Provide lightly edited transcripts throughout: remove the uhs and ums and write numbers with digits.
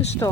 Ну што,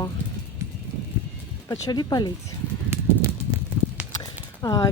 пачалі паліць.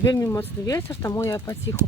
Вельмі моцны вецер, таму я паціху,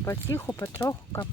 патроху, каб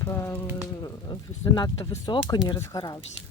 занадта высока не разгараўся.